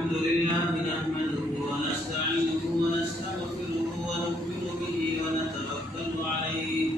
الحمد لله نحمده ونستعينه ونستغفره ونؤمن به ونتوكل عليه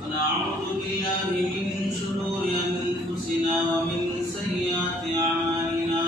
ونعوذ بالله من شرور أنفسنا ومن سيئات أعمالنا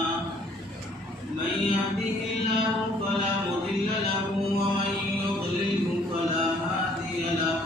من يهده الله فلا مضل له ومن يضلله فلا هادي له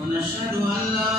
ونشهد أن لا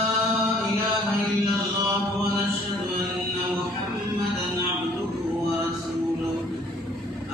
إله إلا الله ونشهد أن محمدا عبده ورسوله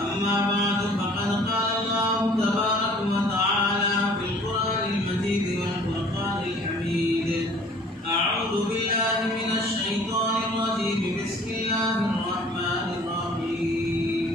أما بعد فقد قال الله تبارك وتعالى في القرآن المجيد والفرقان الحميد أعوذ بالله من الشيطان الرجيم بسم الله الرحمن الرحيم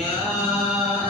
يا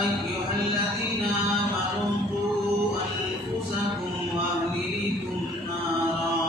أيها الذين آمنوا قوا أنفسكم وأهليكم نارا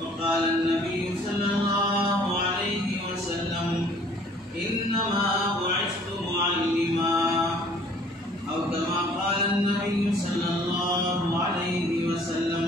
وقال النبي صلى الله عليه وسلم إنما بعثت معلما أو كما قال النبي صلى الله عليه وسلم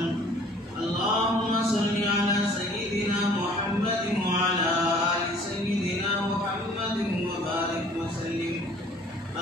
اللهم صل على سيدنا محمد وعلى آل سيدنا محمد وبارك وسلم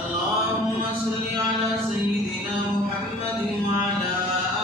اللهم صل على سيدنا محمد وعلى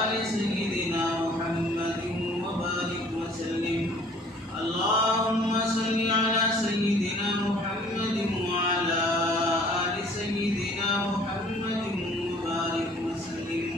آل سيدنا محمد وبارك وسلم اللهم صل على سيدنا محمد وعلى آل سيدنا محمد وبارك وسلم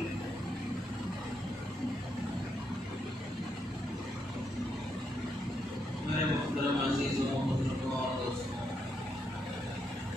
میرے محترم عزیزوں بزرگوں اور دوستوں،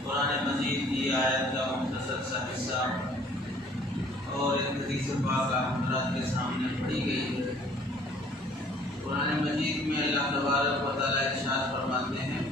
قرآن مجید کی آیت کا مختصر سا حصہ اور ایک حدیث پاک حضرات کے سامنے پڑھی گئی ہے۔ قرآن مجید میں اللہ تبارک و تعالیٰ ارشاد فرماتے ہیں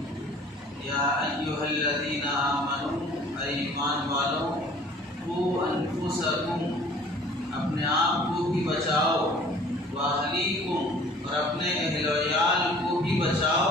یا ایھا الذین آمنوا، اے ایمان والو، قوا انفسکم، اپنے آپ کو بھی بچاؤ، واہلیکم، اور اپنے اہل و عیال کو بھی بچاؤ،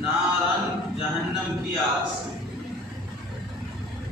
نارن، جہنم کی آگ سے۔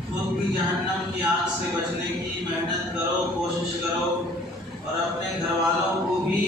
خود بھی جہنم کی آگ سے بچنے کی محنت کرو، کوشش کرو، اور اپنے گھر والوں کو بھی،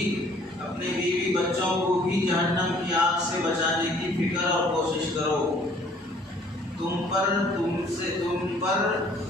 اپنے بیوی بچوں کو بھی جہنم کی آگ سے بچانے کی فکر اور کوشش کرو۔ تم پر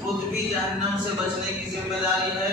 خود بھی جہنم سے بچنے کی ذمہ داری ہے،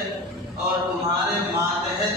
اور تمہارے ماتحت،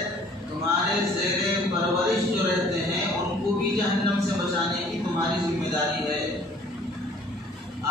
تمہارے زیر پرورش جو رہتے ہیں ان کو بھی جہنم سے بچانے کی تمہاری ذمہ داری ہے۔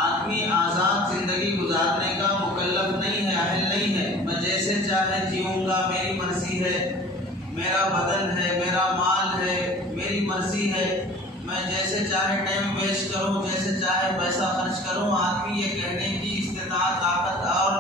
آدمی آزاد زندگی گزارنے کا مکلف نہیں ہے، اہل نہیں ہے۔ میں جیسے چاہے جیوں گا، میری مرضی ہے، میرا بدن ہے، میرا مال ہے، میری مرضی ہے، میں جیسے چاہے ٹائم ویسٹ کروں، جیسے چاہے پیسہ خرچ کروں۔ آدمی یہ کہنے کی استطاعت، طاقت اور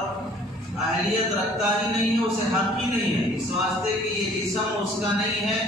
اہلیت رکھتا ہی نہیں ہے، اسے حق ہی نہیں ہے، اس واسطے کہ یہ جسم اس کا نہیں ہے،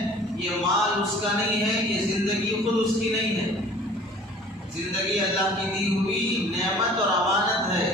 یہ مال اس کا نہیں ہے، یہ زندگی خود اس کی نہیں ہے۔ زندگی اللہ کی دی ہوئی نعمت اور امانت ہے،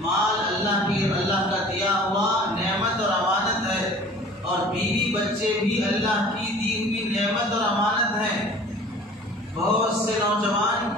مال اللہ کا دیا ہوا نعمت اور امانت ہے، اور بیوی بچے بھی اللہ کی دی ہوئی نعمت اور امانت ہے۔ بہت سے نوجوان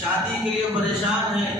شادی کے لیے پریشان ہیں،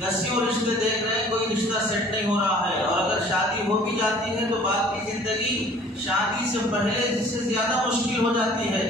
دسیوں رشتے دیکھ رہے ہیں، کوئی رشتہ سیٹ نہیں ہو رہا ہے، اور اگر شادی ہو بھی جاتی ہے تو بعد کی زندگی شادی سے پہلے جس سے زیادہ مشکل ہو جاتی ہے۔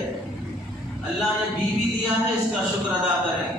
اللہ نے بیوی دیا ہے، اس کا شکر ادا کریں۔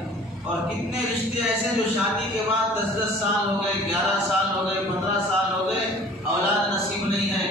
اور کتنے رشتے ایسے جو شادی کے بعد 10 سال ہو گئے، 11 سال ہو گئے، 15 سال ہو گئے، اولاد نصیب نہیں ہے۔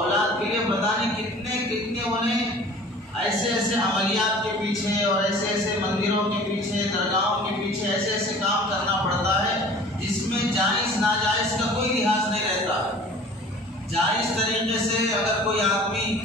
اولاد کے لیے پتہ نہیں کتنے انہیں ایسے عملیات کے پیچھے اور ایسے مندروں کے پیچھے، درگاہوں کے پیچھے ایسے کام کرنا پڑتا ہے جس میں جائز ناجائز کا کوئی لحاظ نہیں رہتا۔ جائز طریقے سے اگر کوئی آدمی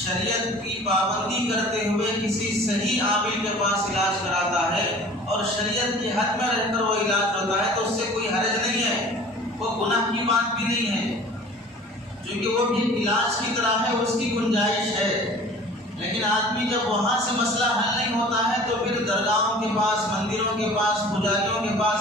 شریعت کی پابندی کرتے ہوئے کسی صحیح عامل کے پاس علاج کراتا ہے اور شریعت کی حد میں رہ کر وہ علاج ہوتا ہے تو اس سے کوئی حرج نہیں ہے، وہ گناہ کی بات بھی نہیں ہے، کیونکہ وہ بھی علاج کی طرح ہے، اس کی گنجائش ہے۔ لیکن آدمی جب وہاں سے مسئلہ حل نہیں ہوتا ہے تو پھر درگاہوں کے پاس، مندروں کے پاس، پجاریوں کے پاس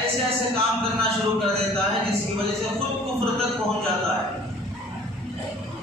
ایسے کام کرنا شروع کر دیتا ہے جس کی وجہ سے خود کفر تک پہنچ جاتا ہے۔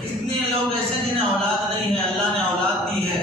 اتنے لوگ ایسے جنہیں اولاد نہیں ہے، اللہ نے اولاد دی ہے،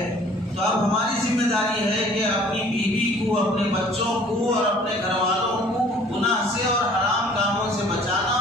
تو اب ہماری ذمہ داری ہے کہ اپنی بیوی کو، اپنے بچوں کو اور اپنے گھر والوں کو گناہ سے اور حرام کاموں سے بچانا،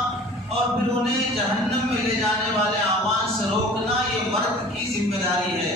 اور پھر انہیں جہنم میں لے جانے والے اعمال سے روکنا، یہ مرد کی ذمہ داری ہے۔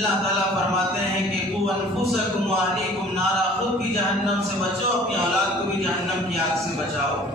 اللہ تعالیٰ فرماتے ہیں کہ قُوْ أَنفُسَكُمْ وَأَهْلِيكُمْ نَارًا، خود بھی جہنم سے بچو، اپنی اولاد کو بھی جہنم کی آگ سے بچاؤ،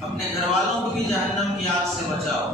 اپنے گھر والوں کو بھی جہنم کی آگ سے بچاؤ۔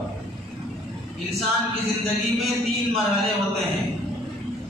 انسان کی زندگی میں 3 مرحلے ہوتے ہیں،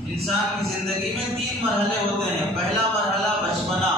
انسان کی زندگی میں 3 مرحلے ہوتے ہیں۔ پہلا مرحلہ بچپنا،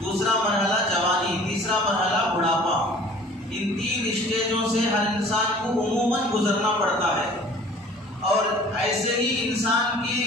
دوسرا مرحلہ جوانی، تیسرا مرحلہ بڑھاپا۔ ان 3 اسٹیجوں سے ہر انسان کو عموماً گزرنا پڑتا ہے، اور ایسے ہی انسان کے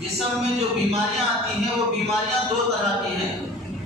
جسم میں جو بیماریاں آتی ہیں وہ بیماریاں 2 طرح کی ہیں،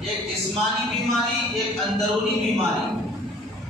ایک جسمانی بیماری، ایک اندرونی بیماری۔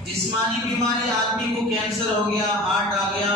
جسمانی بیماری آدمی کو کینسر ہو گیا، ہارٹ آ گیا،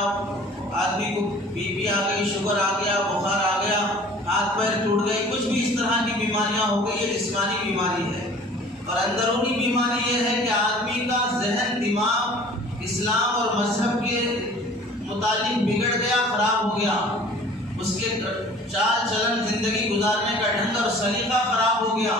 آدمی کو بی پی آ گئی، شوگر آ گیا، بخار آ گیا، ہاتھ پیر ٹوٹ گئے، کچھ بھی اس طرح کی بیماریاں ہو گئی، یہ جسمانی بیماری ہے۔ اور اندرونی بیماری یہ ہے کہ آدمی کا ذہن، دماغ اسلام اور مذہب کے متعلق بگڑ گیا، خراب ہو گیا، اس کے چال چلن، زندگی گزارنے کا ڈھنگ اور سلیقہ خراب ہو گیا،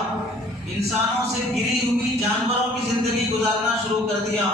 انسانوں سے گری ہوئی جانوروں کی زندگی گزارنا شروع کر دیا،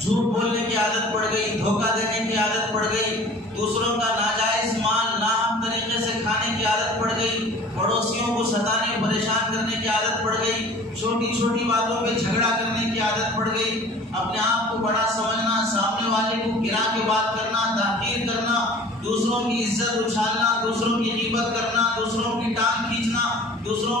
جھوٹ بولنے کی عادت پڑ گئی، دھوکہ دینے کی عادت پڑ گئی، دوسروں کا ناجائز مال ناحق طریقے سے کھانے کی عادت پڑ گئی، پڑوسیوں کو ستانے پریشان کرنے کی عادت پڑ گئی، چھوٹی چھوٹی باتوں پہ جھگڑا کرنے کی عادت پڑ گئی، اپنے آپ کو بڑا سمجھنا، سامنے والے کو گرا کے بات کرنا، تحقیر کرنا، دوسروں کی عزت اچھالنا، دوسروں کی غیبت کرنا، دوسروں کی ٹانگ کھینچنا، دوسروں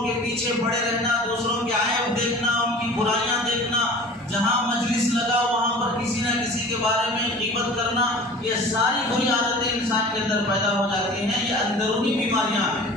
کے پیچھے پڑے رہنا، دوسروں کے عیب دیکھنا، ان کی برائیاں دیکھنا، جہاں مجلس لگا وہاں پر کسی نہ کسی کے بارے میں غیبت کرنا، یہ ساری بری عادتیں انسان کے اندر پیدا ہو جاتی ہیں۔ یہ اندرونی بیماریاں ہیں۔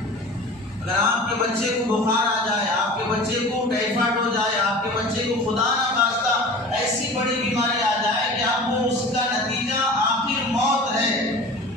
اگر آپ کے بچے کو بخار آ جائے، آپ کے بچے کو ٹائیفائڈ ہو جائے، آپ کے بچے کو خدا نہ خواستہ ایسی بڑی بیماری آ جائے کہ اب وہ اس کا نتیجہ آخر موت ہے،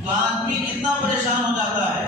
تو آدمی کتنا پریشان ہو جاتا ہے۔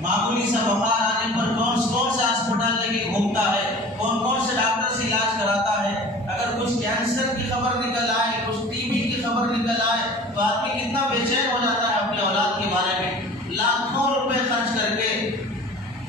معمولی سا بخار آنے پر کون سے ہاسپٹل لے کے گھومتا ہے، کون سے ڈاکٹر سے علاج کراتا ہے۔ اگر کچھ کینسر کی خبر نکل آئے، کچھ ٹی بی کی خبر نکل آئے، تو آدمی کتنا بے چین ہو جاتا ہے اپنے اولاد کے بارے میں۔ لاکھوں روپے خرچ کر کے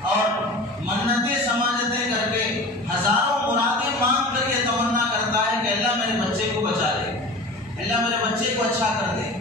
اور منتیں سماجتیں کر کے، ہزاروں مرادیں مانگ کر یہ تمنا کرتا ہے کہ اللہ میرے بچے کو بچا لے، اللہ میرے بچے کو اچھا کر دے۔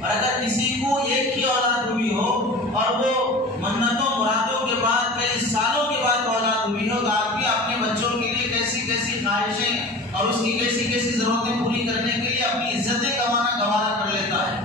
اور اگر کسی کو ایک ہی اولاد ہوئی ہو اور وہ منتوں مرادوں کے بعد کئی سالوں کے بعد اولاد ہوئی ہو، تو آدمی اپنے بچوں کے لیے کیسی کیسی خواہشیں اور اس کی کیسی کیسی ضرورتیں پوری کرنے کے لیے اپنی عزتیں گوارا کر لیتا ہے۔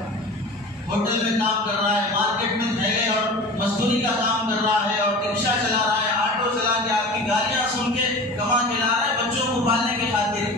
ہوٹل میں کام کر رہا ہے، مارکیٹ میں تھیلے اور مزدوری کا کام کر رہا ہے، اور رکشہ چلا رہا ہے، آٹو چلا کے آپ کی گالیاں سن کے کما کے لا رہا ہے بچوں کو پالنے کی خاطر۔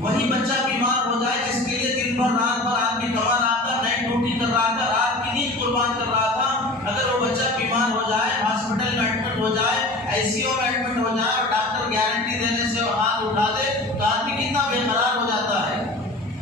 وہی بچہ بیمار ہو جائے جس کے لیے دن بھر رات بھر آدمی کما رہا تھا، نائٹ ڈیوٹی کر رہا تھا، رات کی نیند قربان کر رہا تھا، اگر وہ بچہ بیمار ہو جائے، ہاسپٹل میں ایڈمٹ ہو جائے، آئی سی یو میں ایڈمٹ ہو جائے، اور ڈاکٹر گارنٹی دینے سے ہاتھ اٹھا دے، تو آدمی کتنا بے قرار ہو جاتا ہے۔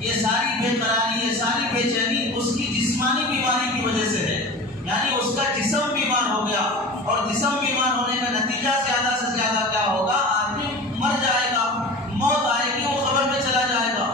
یہ ساری بے قراری، یہ ساری بے چینی اس کی جسمانی بیماری کی وجہ سے ہے، یعنی اس کا جسم بیمار ہو گیا، اور جسم بیمار ہونے کا نتیجہ زیادہ سے زیادہ کیا ہوگا؟ آدمی مر جائے گا، موت آئے گی، وہ قبر میں چلا جائے گا۔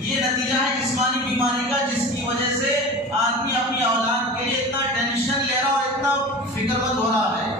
یہ نتیجہ ہے جسمانی بیماری کا، جس کی وجہ سے آدمی اپنی اولاد کے لیے اتنا ٹینشن لے رہا اور اتنا فکر مند ہو رہا ہے۔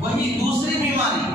وہی دوسری بیماری،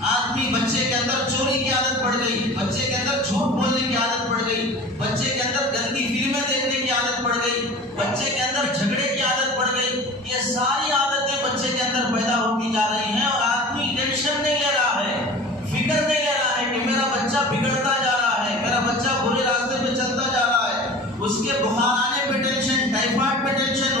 آدمی بچے کے اندر چوری کی عادت پڑ گئی، بچے کے اندر جھوٹ بولنے کی عادت پڑ گئی، بچے کے اندر گندی فلمیں دیکھنے کی عادت پڑ گئی، بچے کے اندر جھگڑے کی عادت پڑ گئی۔ یہ ساری عادتیں بچے کے اندر پیدا ہوتی جا رہی ہیں، اور آدمی ٹینشن نہیں لے رہا ہے، فکر نہیں لے رہا ہے کہ میرا بچہ بگڑتا جا رہا ہے، میرا بچہ برے راستے پہ چلتا جا رہا ہے۔ اس کے بخار آنے پہ ٹینشن، ٹائیفائڈ پہ ٹینشن،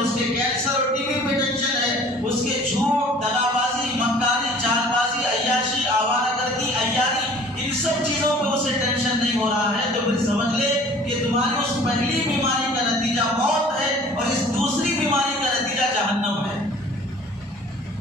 اس کے کینسر اور ٹی بی پہ ٹینشن ہے، اس کے جھوٹ، دغابازی، مکاری، چال بازی، عیاشی، آوارہ گردی، عیاری، ان سب چیزوں پہ اسے ٹینشن نہیں ہو رہا ہے، تو پھر سمجھ لے کہ تمہاری اس پہلی بیماری کا نتیجہ موت ہے، اور اس دوسری بیماری کا نتیجہ جہنم ہے۔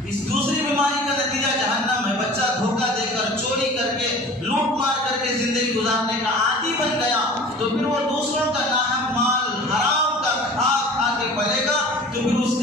اس دوسری بیماری کا نتیجہ جہنم ہے۔ بچہ دھوکہ دے کر، چوری کر کے، لوٹ مار کر کے زندگی گزارنے کا عادی بن گیا، تو پھر وہ دوسروں کا ناحق مال، حرام کا کھا کے پلے گا، تو پھر اس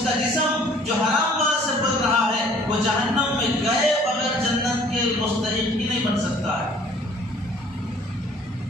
کا جسم جو حرام مال سے پل رہا ہے، وہ جہنم میں گئے بغیر جنت کے مستحق ہی نہیں بن سکتا ہے۔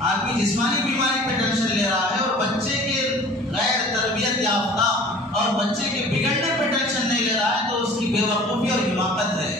آدمی جسمانی بیماری پہ ٹینشن لے رہا ہے، اور بچے کے غیر تربیت یافتہ اور بچے کے بگڑنے پہ ٹینشن نہیں لے رہا ہے، تو اس کی بے وقوفی اور حماقت ہے۔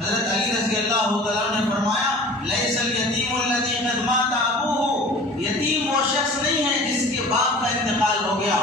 حضرت علی رضی اللہ تعالیٰ نے فرمایا، لیس الیتیم الذی قد مات ابوہ، یتیم وہ شخص نہیں ہے جس کے باپ کا انتقال ہو گیا،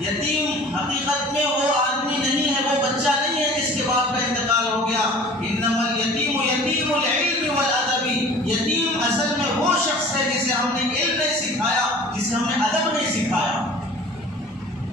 یتیم حقیقت میں وہ آدمی نہیں ہے، وہ بچہ نہیں ہے جس کے باپ کا انتقال ہو گیا. انما الیتیم یتیم العلم والادب. یتیم اصل میں وہ شخص ہے جسے ہم نے علم نہیں سکھایا، جسے ہم نے ادب نہیں سکھایا.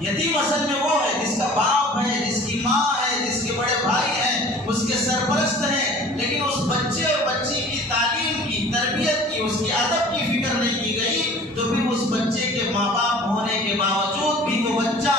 یتیم اصل میں وہ ہے جس کا باپ ہے، جس کی ماں ہے، جس کے بڑے بھائی ہیں، اس کے سرپرست ہیں، لیکن اس بچے اور بچی کی تعلیم کی، تربیت کی، اس کے ادب کی فکر نہیں کی گئی، تو پھر اس بچے کے ماں باپ ہونے کے باوجود بھی وہ بچہ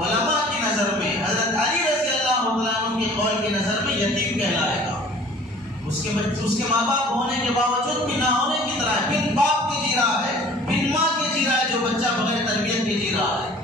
علماء کی نظر میں، حضرت علی رضی اللہ عنہ کے قول کی نظر میں یتیم کہلائے گا. اس کے ماں باپ ہونے کے باوجود بھی نہ ہونے کی طرح بن باپ کے جی رہا ہے، بن ماں کے جی رہا ہے، جو بچہ بغیر تربیت کے جی رہا ہے.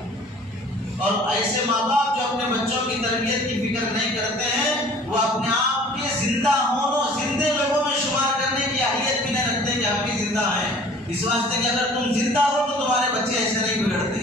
اور ایسے ماں باپ جو اپنے بچوں کی تربیت کی فکر نہیں کرتے ہیں، وہ اپنے آپ کے زندہ ہونوں، زندے لوگوں میں شمار کرنے کی اہلیت بھی نہیں رکھتے کہ آپ کی زندہ ہیں. اس واسطے کہ اگر تم زندہ ہو تو تمہارے بچے ایسے نہیں بگڑتے.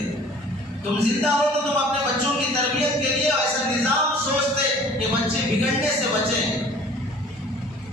تم زندہ ہو تو تم اپنے بچوں کی تربیت کے لیے ایسا نظام سوچتے کہ بچے بگڑنے سے بچیں.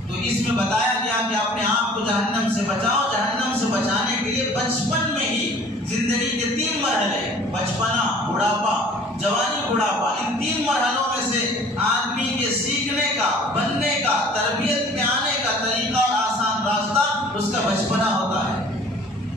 تو اس میں بتایا گیا کہ اپنے آپ کو جہنم سے بچاؤ. جہنم سے بچانے کے لیے بچپن میں ہی زندگی کے 3 مرحلے، بچپنا، بڑھاپا، جوانی، بڑھاپا، ان 3 مرحلوں میں سے آدمی کے سیکھنے کا، بننے کا، تربیت میں آنے کا طریقہ اور آسان راستہ اس کا بچپنا ہوتا ہے.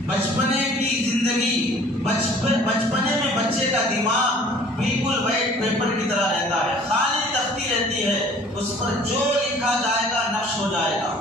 بچپنے کی زندگی، بچپنے میں بچے کا دماغ بالکل وائٹ پیپر کی طرح رہتا ہے، خالی تختی رہتی ہے، اس پر جو لکھا جائے گا نقش ہو جائے گا،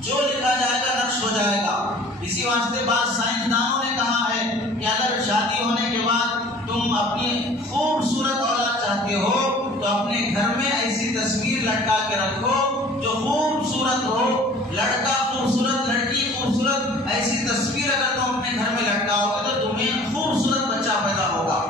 جو لکھا جائے گا نقش ہو جائے گا. اسی واسطے بعض سائنسدانوں نے کہا ہے کہ اگر شادی ہونے کے بعد تم اپنی خوبصورت اولاد چاہتے ہو تو اپنے گھر میں ایسی تصویر لٹکا کے رکھو جو خوبصورت ہو. لڑکا خوبصورت، لڑکی خوبصورت، ایسی تصویر اگر تم اپنے گھر میں لٹکاؤ گے تو تمہیں خوبصورت بچہ پیدا ہوگا.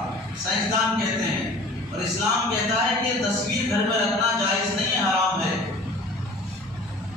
سائنسدان کہتے ہیں، اور اسلام کہتا ہے کہ تصویر گھر میں رکھنا جائز نہیں ہے، حرام ہے.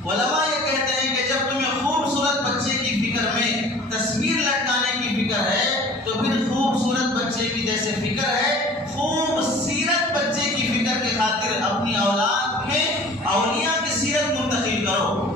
علماء یہ کہتے ہیں کہ جب تمہیں خوبصورت بچے کی فکر میں تصویر لٹکانے کی فکر ہے تو پھر خوبصورت بچے کی جیسے فکر ہے، خوبصورت بچے کی فکر کے خاطر اپنی اولاد میں اولیاء کی سیرت منتقل کرو.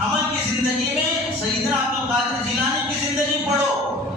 حمل کی زندگی میں سیدنا عبد القادر جیلانی کی زندگی پڑھو،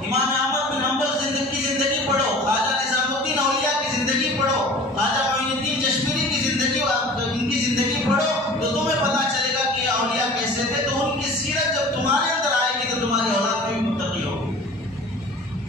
امام احمد بن حنبل کی زندگی پڑھو، خواجہ نظام الدین اولیاء کی زندگی پڑھو، خواجہ معین الدین چشمیری کی زندگی، ان کی زندگی پڑھو تو تمہیں پتہ چلے گا کہ اولیاء کیسے تھے. تو ان کی سیرت جب تمہارے اندر آئے گی تو تمہاری اولاد میں بھی منتقل ہوگی.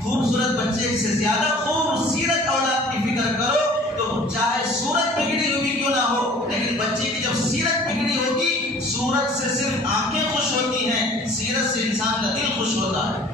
خوبصورت بچے سے زیادہ خوبصورت اولاد کی فکر کرو، تو چاہے صورت بگڑی ہوئی کیوں نہ ہو، لیکن بچے کی جب سیرت بگڑی ہوگی، صورت سے صرف آنکھیں خوش ہوتی ہیں، سیرت سے انسان کا دل خوش ہوتا ہے.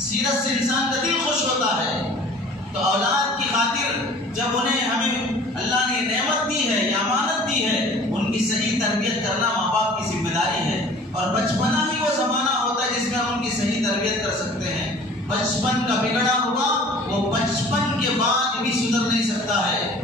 سیرت سے انسان کا دل خوش ہوتا ہے. تو اولاد کی خاطر جب انہیں ہمیں اللہ نے نعمت دی ہے یا امانت دی ہے، ان کی صحیح تربیت کرنا ماں باپ کی ذمہ داری ہے. اور بچپنا ہی وہ زمانہ ہوتا ہے جس میں ہم ان کی صحیح تربیت کر سکتے ہیں. بچپن کا بگڑا ہوا وہ بچپن کے بعد بھی سدھر نہیں سکتا ہے.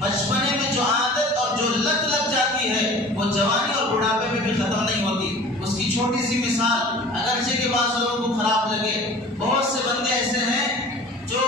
بچپنے میں جو عادت اور جو لت لگ جاتی ہے وہ جوانی اور بڑھاپے میں بھی ختم نہیں ہوتی. اس کی چھوٹی سی مثال، اگرچہ کہ بعض لوگوں کو خراب لگے، بہت سے بندے ایسے ہیں جو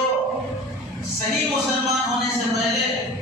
صحیح مسلمان ہونے سے پہلے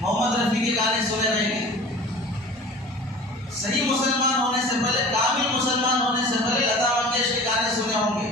محمد رفیع کے گانے سنے رہیں گے، صحیح مسلمان ہونے سے پہلے، کامل مسلمان ہونے سے پہلے لتا منگیشکر کے گانے سنے ہوں گے،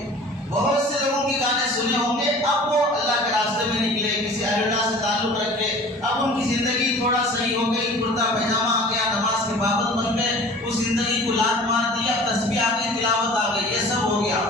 بہت سے لوگوں کے گانے سنے ہوں گے. اب وہ اللہ کے راستے میں نکلے، کسی اہل اللہ سے تعلق رکھے، اب ان کی زندگی تھوڑا صحیح ہو گئی، کرتا پیجامہ آ گیا، نماز کے پابند بن گئے، اس زندگی کو لات مار دیا، تسبیح آ گئی، تلاوت آ گئی، یہ سب ہو گیا.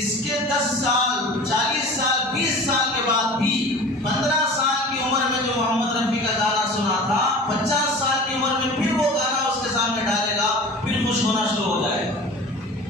اس کے 10 سال، 40 سال، 20 سال کے بعد بھی 15 سال کی عمر میں جو محمد رفیع کا گانا سنا تھا، 50 سال کی عمر میں پھر وہ گانا اس کے سامنے ڈالے گا، پھر خوش ہونا شروع ہو جائے گا،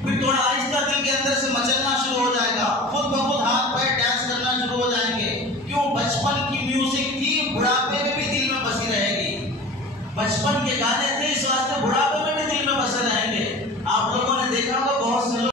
پھر تھوڑا آہستہ دل کے اندر سے مچلنا شروع ہو جائے گا، خود بخود ہاتھ پیر ڈانس کرنا شروع ہو جائیں گے. کیوں؟ بچپن کی میوزک تھی، بڑھاپے میں بھی دل میں بسی رہے گی. بچپن کے گانے تھے، اس واسطے بڑھاپے میں